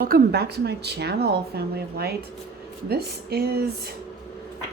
Welcome back to my channel, Family of Light. This is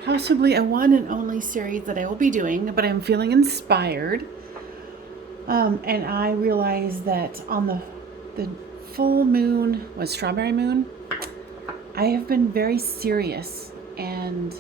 possibly a one and only series that I will be doing, but I'm feeling inspired. And I realized that on the full moon, was strawberry moon, I have been very serious and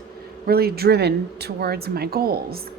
really driven towards my goals,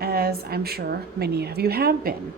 as I'm sure many of you have been.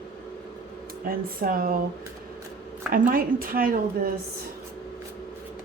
And so I might entitle this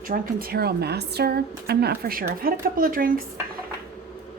Drunken Tarot Master. I'm not for sure. I've had a couple of drinks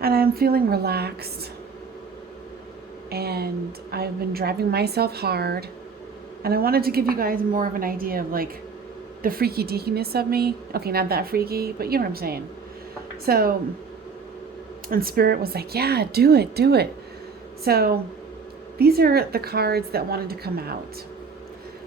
and I'm feeling relaxed. And I've been driving myself hard. And I wanted to give you guys more of an idea of like the freaky deakiness of me. Okay, not that freaky, but you know what I'm saying. So, and Spirit was like, yeah, do it, do it. So these are the cards that wanted to come out.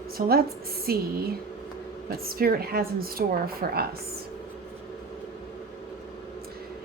So let's see what Spirit has in store for us.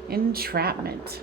Entrapment.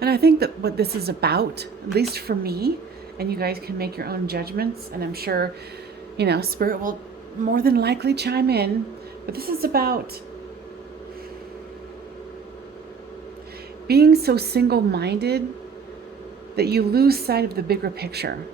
And I think that what this is about, at least for me, and you guys can make your own judgments, and I'm sure, Spirit will more than likely chime in, but this is about being so single-minded that you lose sight of the bigger picture.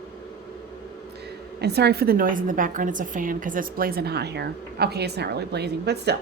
And sorry for the noise in the background. It's a fan because it's blazing hot here. Okay, it's not really blazing, but still.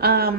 That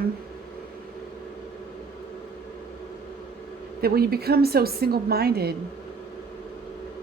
when you become so single-minded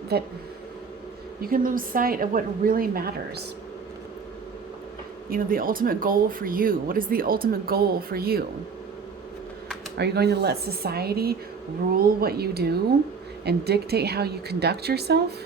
that you can lose sight of what really matters. The ultimate goal for you. What is the ultimate goal for you? Are you going to let society rule what you do and dictate how you conduct yourself?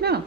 No.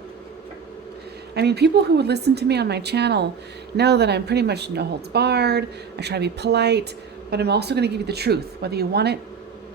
I mean, people who would listen to me on my channel know that I'm pretty much no holds barred. I try to be polite, but I'm also going to give you the truth, whether you want it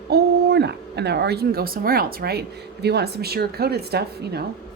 or not. Or you can go somewhere else, right? If you want some sugar-coated stuff,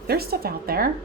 there's stuff out there.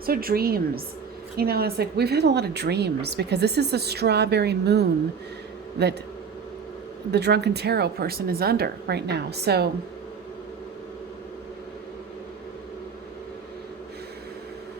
So dreams, it's like we've had a lot of dreams because this is the strawberry moon that the Drunken Tarot person is under right now. So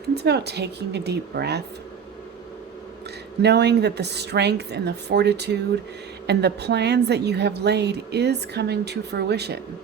it's about taking a deep breath, knowing that the strength and the fortitude and the plans that you have laid is coming to fruition.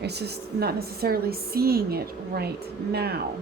It's just not necessarily seeing it right now.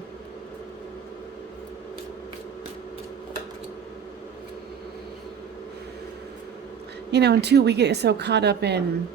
And two, we get so caught up in,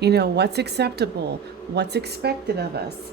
what's acceptable, what's expected of us.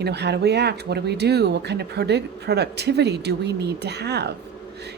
How do we act? What do we do? What kind of productivity do we need to have?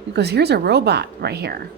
Because here's a robot right here.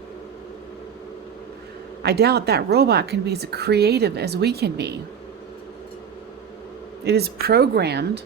I doubt that robot can be as creative as we can be. It is programmed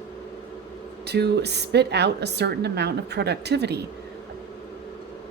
to spit out a certain amount of productivity.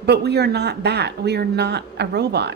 But we are not that. We are not a robot.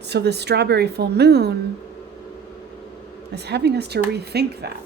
So the strawberry full moon is having us to rethink that.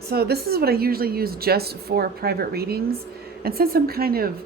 So this is what I usually use just for private readings. And since I'm kind of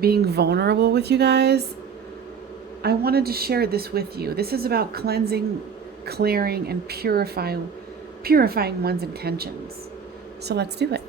being vulnerable with you guys, I wanted to share this with you. This is about cleansing, clearing, and purifying one's intentions. So let's do it.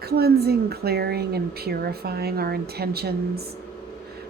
Cleansing, clearing, and purifying our intentions,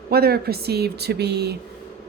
whether perceived to be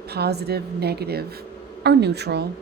positive, negative, or neutral.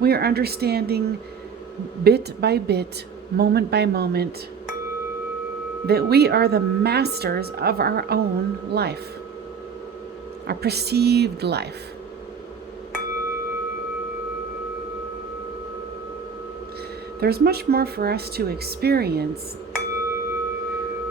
We are understanding bit by bit, moment by moment, that we are the masters of our own life, our perceived life. There's much more for us to experience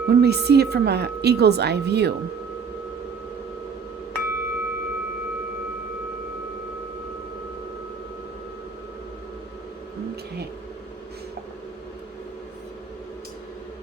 when we see it from an eagle's eye view. Okay.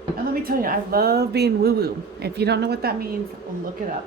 And let me tell you, I love being woo-woo. If you don't know what that means, look it up.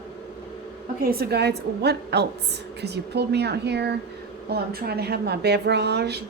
Okay, so guys, what else? Because you pulled me out here while I'm trying to have my beverage.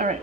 All right.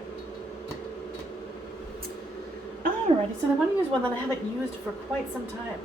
Alrighty, so I want to use one that I haven't used for quite some time.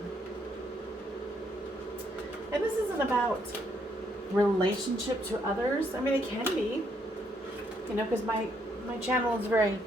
And this isn't about relationship to others. I mean, it can be, you know, because my channel is very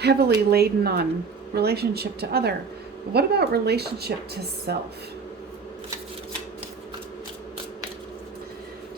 heavily laden on relationship to other. But what about relationship to self?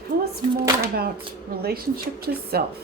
Tell us more about relationship to self.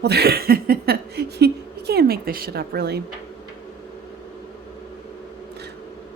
Well, you can't make this shit up, really.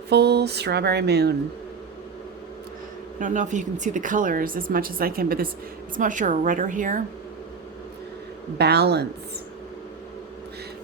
Full strawberry moon. I don't know if you can see the colors as much as I can, but it's much redder here. Balance.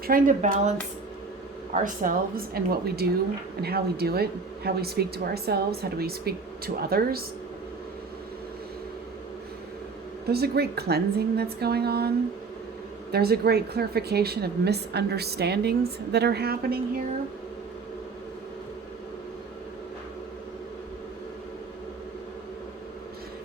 Trying to balance ourselves and what we do and how we do it, how we speak to ourselves, how do we speak to others. There's a great cleansing that's going on. There's a great clarification of misunderstandings that are happening here.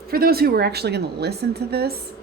For those who are actually going to listen to this,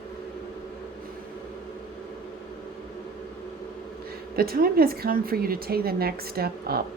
the time has come for you to take the next step up.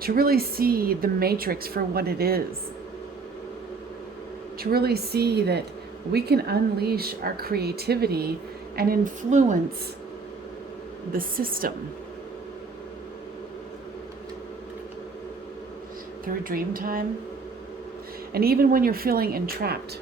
To really see the matrix for what it is. To really see that we can unleash our creativity and influence the system. Through dream time. And even when you're feeling entrapped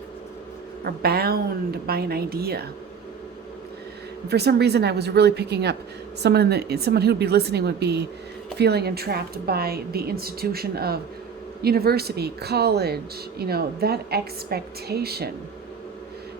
or bound by an idea. And for some reason I was really picking up someone who would be listening would be feeling entrapped by the institution of university, college, you know, that expectation.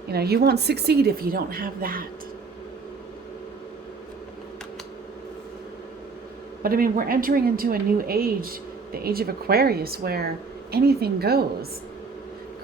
You know, you won't succeed if you don't have that. But I mean, we're entering into a new age, the age of Aquarius, where anything goes.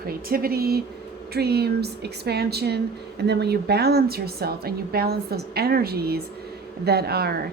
Creativity, dreams, expansion, and then when you balance yourself and you balance those energies that are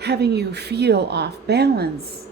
having you feel off balance,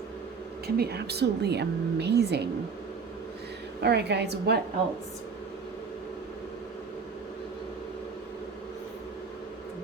can be absolutely amazing. All right, guys, what else?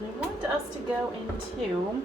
I want us to go into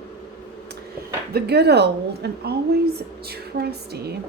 the good old and always trusty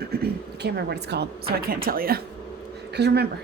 I can't remember what it's called, so I can't tell you. Because remember,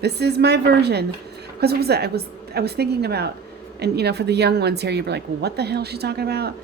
this is my version. Because what was that? I was thinking about, and you know, for the young ones here, you'd be like, well, what the hell is she talking about?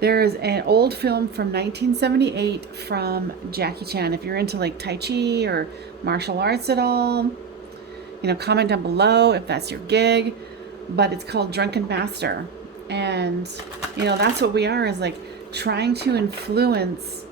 There's an old film from 1978 from Jackie Chan. If you're into like Tai Chi or martial arts at all, you know, comment down below if that's your gig. But it's called Drunken Master. And, you know, that's what we are, is like trying to influence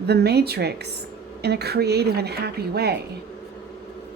the matrix in a creative and happy way.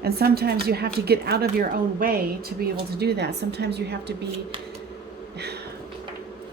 And sometimes you have to get out of your own way to be able to do that. Sometimes you have to be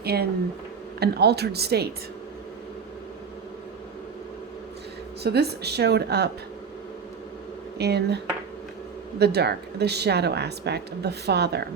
in an altered state. So this showed up in the dark, the shadow aspect of the father.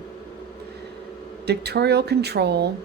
Dictatorial control,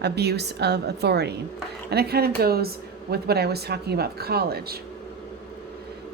abuse of authority. And it kind of goes with what I was talking about college.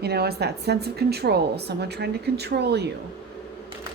You know, it's that sense of control, someone trying to control you.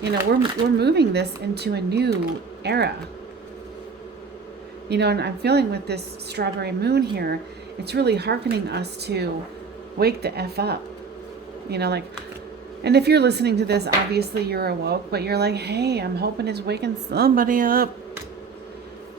You know, we're moving this into a new era. You know, and I'm feeling with this strawberry moon here, it's really hearkening us to wake the F up. You know, like, and if you're listening to this, obviously you're awoke, but you're like, hey, I'm hoping it's waking somebody up.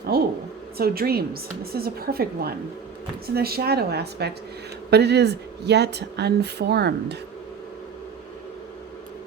Oh, so dreams. This is a perfect one. It's in the shadow aspect, but it is yet unformed.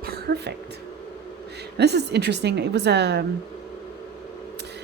Perfect. And this is interesting. It was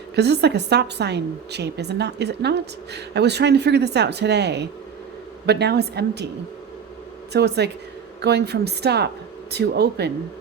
because this is like a stop sign shape, is it not? Is it not? I was trying to figure this out today, but now it's empty. So it's like going from stop to open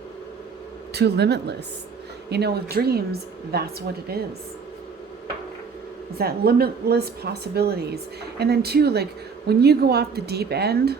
to limitless. You know, with dreams, that's what it is. It's that limitless possibilities. And then too, like when you go off the deep end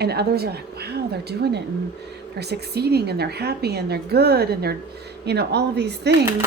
and others are like, wow, they're doing it and they're succeeding and they're happy and they're good and they're, you know, all of these things,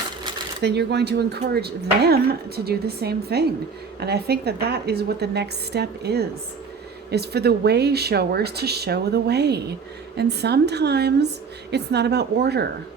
then you're going to encourage them to do the same thing. And I think that that is what the next step is is for the way showers to show the way. And sometimes it's not about order,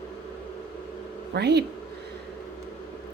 right?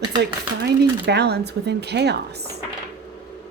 It's like finding balance within chaos.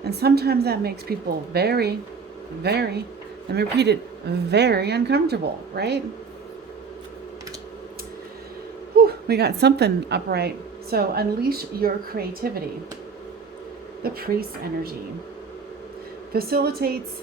And sometimes that makes people very, very, let me repeat it, very uncomfortable, right? Whew, we got something upright. So unleash your creativity. The priest energy facilitates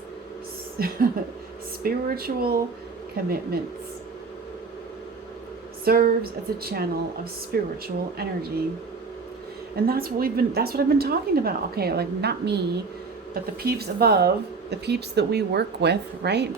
spiritual commitments, serves as a channel of spiritual energy. And that's what I've been talking about. Okay, like not me, but the peeps above, the peeps that we work with, right?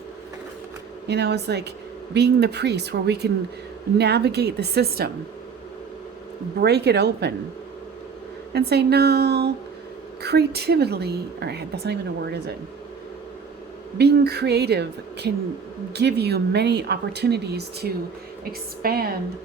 You know, it's like being the priest where we can navigate the system, break it open, and say, no, creatively, or that's not even a word, is it? Being creative can give you many opportunities to expand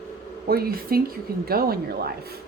where you think you can go in your life.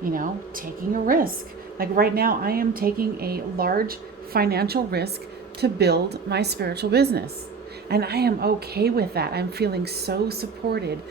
You know, taking a risk. Like right now, I am taking a large financial risk to build my spiritual business. And I am okay with that. I'm feeling so supported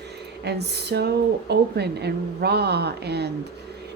and so open and raw and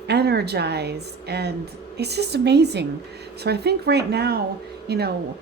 energized, and it's just amazing. So I think right now, you know,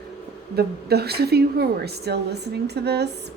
those of you who are still listening to this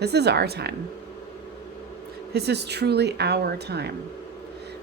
is our time. This is truly our time.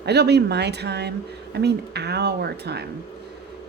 I don't mean my time, I mean our time.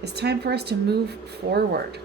It's time for us to move forward,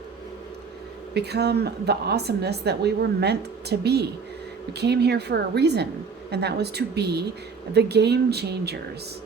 become the awesomeness that we were meant to be. We came here for a reason, and that was to be the game changers.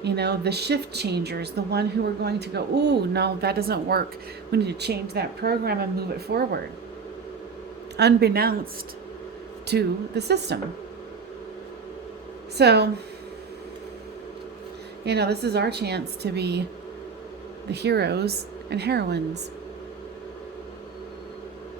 You know, the shift changers, the one who are going to go, ooh, no, that doesn't work. We need to change that program and move it forward. Unbeknownst to the system. So, you know, this is our chance to be the heroes and heroines.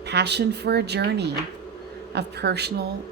Passion for a journey of personal,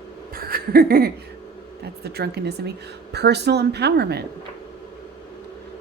that's the drunkenness in me, personal empowerment.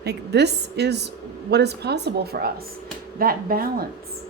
Like, this is what is possible for us. That balance.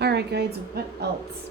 All right, guys, what else?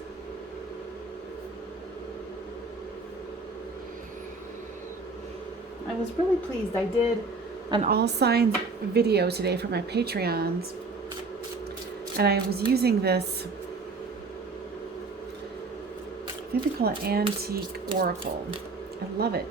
I was really pleased. I did an all signs video today for my Patreons. And I was using this, I think they call it Antique Oracle. I love it.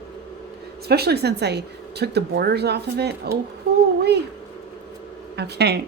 Especially since I took the borders off of it. Oh, hoo-wee. Okay.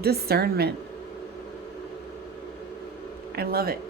Discernment. I love it.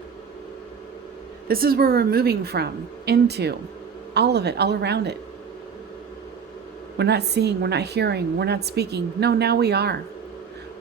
This is where we're moving from, into. All of it, all around it. We're not seeing, we're not hearing, we're not speaking. No, now we are.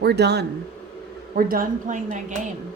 We're done. We're done playing that game.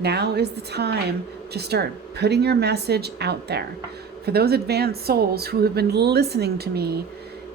Now is the time to start putting your message out there. For those advanced souls who have been listening to me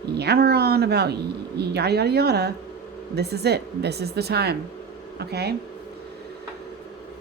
yammer on about yada yada yada, this is it. This is the time. Okay?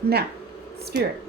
Now, Spirit,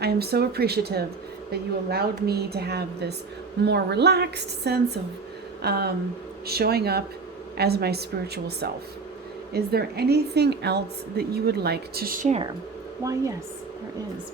I am so appreciative that you allowed me to have this more relaxed sense of showing up as my spiritual self. Is there anything else that you would like to share? Why, yes, there is.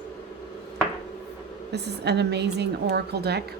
This is an amazing oracle deck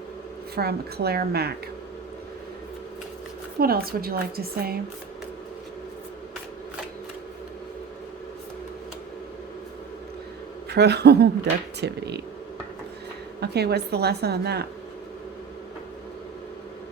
from Claire Mack. What else would you like to say? Productivity. Okay, what's the lesson on that?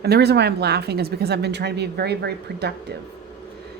And the reason why I'm laughing is because I've been trying to be very, very productive.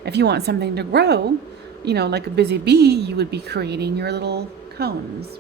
If you want something to grow, you know, like a busy bee, you would be creating your little cones,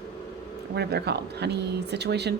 or whatever they're called, honey situation.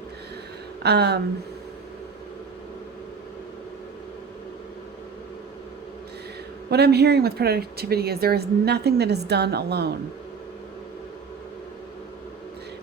What I'm hearing with productivity is there is nothing that is done alone.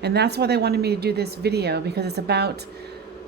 And that's why they wanted me to do this video, because it's about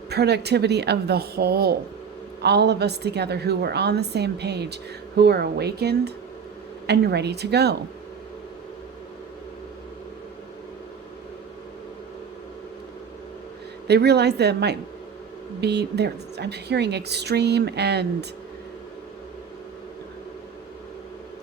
productivity of the whole. All of us together who are on the same page, who are awakened and ready to go. They realize that it might be there. I'm hearing extreme and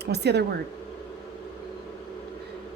What's the other word?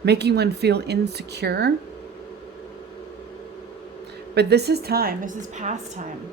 Making one feel insecure. But this is time. This is past time.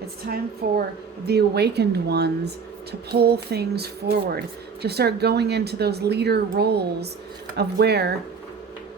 It's time for the awakened ones to pull things forward, to start going into those leader roles of where,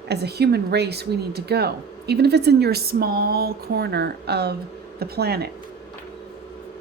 as a human race, we need to go. Even if it's in your small corner of the planet.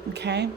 Okay?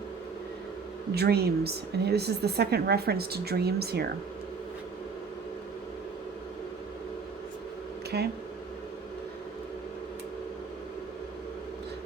Dreams. And this is the second reference to dreams here. Okay?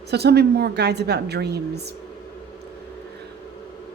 So tell me more, guides, about dreams.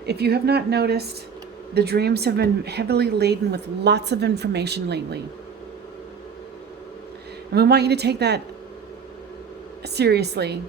If you have not noticed, the dreams have been heavily laden with lots of information lately. And we want you to take that seriously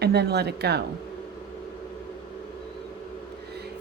and then let it go.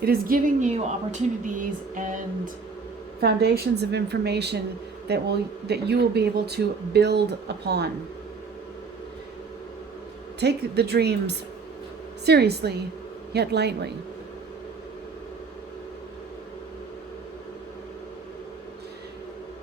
It is giving you opportunities and foundations of information that you will be able to build upon. Take the dreams seriously, yet lightly.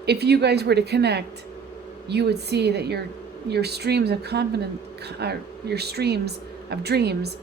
If you guys were to connect, you would see that your streams of your streams of dreams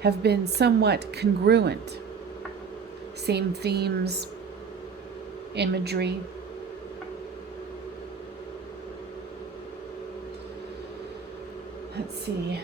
have been somewhat congruent. Same themes, imagery. Let's see.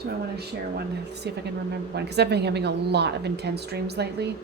Do I want to share one? Let's see if I can remember one, because I've been having a lot of intense dreams lately.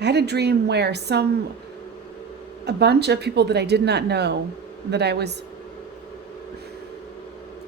I had a dream where a bunch of people that I did not know,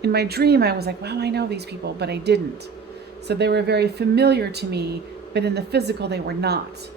in my dream I was like, wow, I know these people, but I didn't. So they were very familiar to me, but in the physical they were not.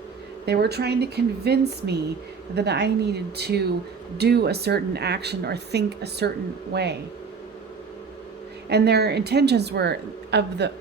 They were trying to convince me that I needed to do a certain action or think a certain way. And their intentions were of the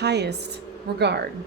highest regard.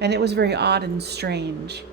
And it was very odd and strange.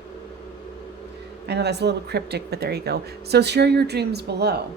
I know that's a little cryptic, but there you go. So share your dreams below.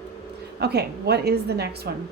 Okay, what is the next one?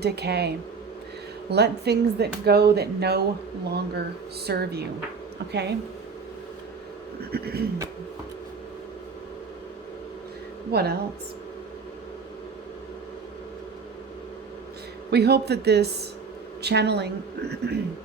Decay. Let things that go that no longer serve you. Okay? What else? We hope that this channeling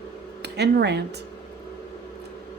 and rant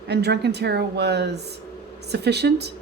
and Drunken Tarot was sufficient,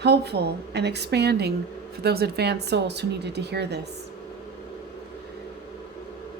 helpful, and expanding for those advanced souls who needed to hear this.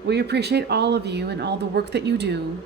We appreciate all of you and all the work that you do.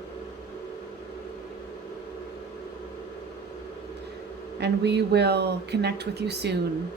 And we will connect with you soon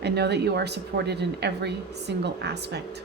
and know that you are supported in every single aspect.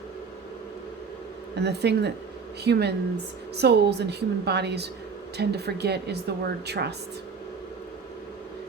And the thing that humans, souls and human bodies tend to forget is the word trust.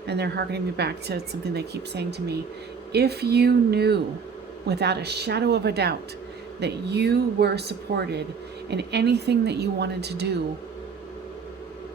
And they're hearkening me back to something they keep saying to me. If you knew without a shadow of a doubt that you were supported in anything that you wanted to do,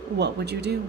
what would you do?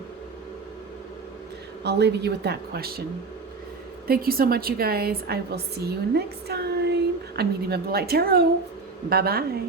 I'll leave you with that question. Thank you so much, you guys. I will see you next time on Medium of the Light Tarot. Bye-bye.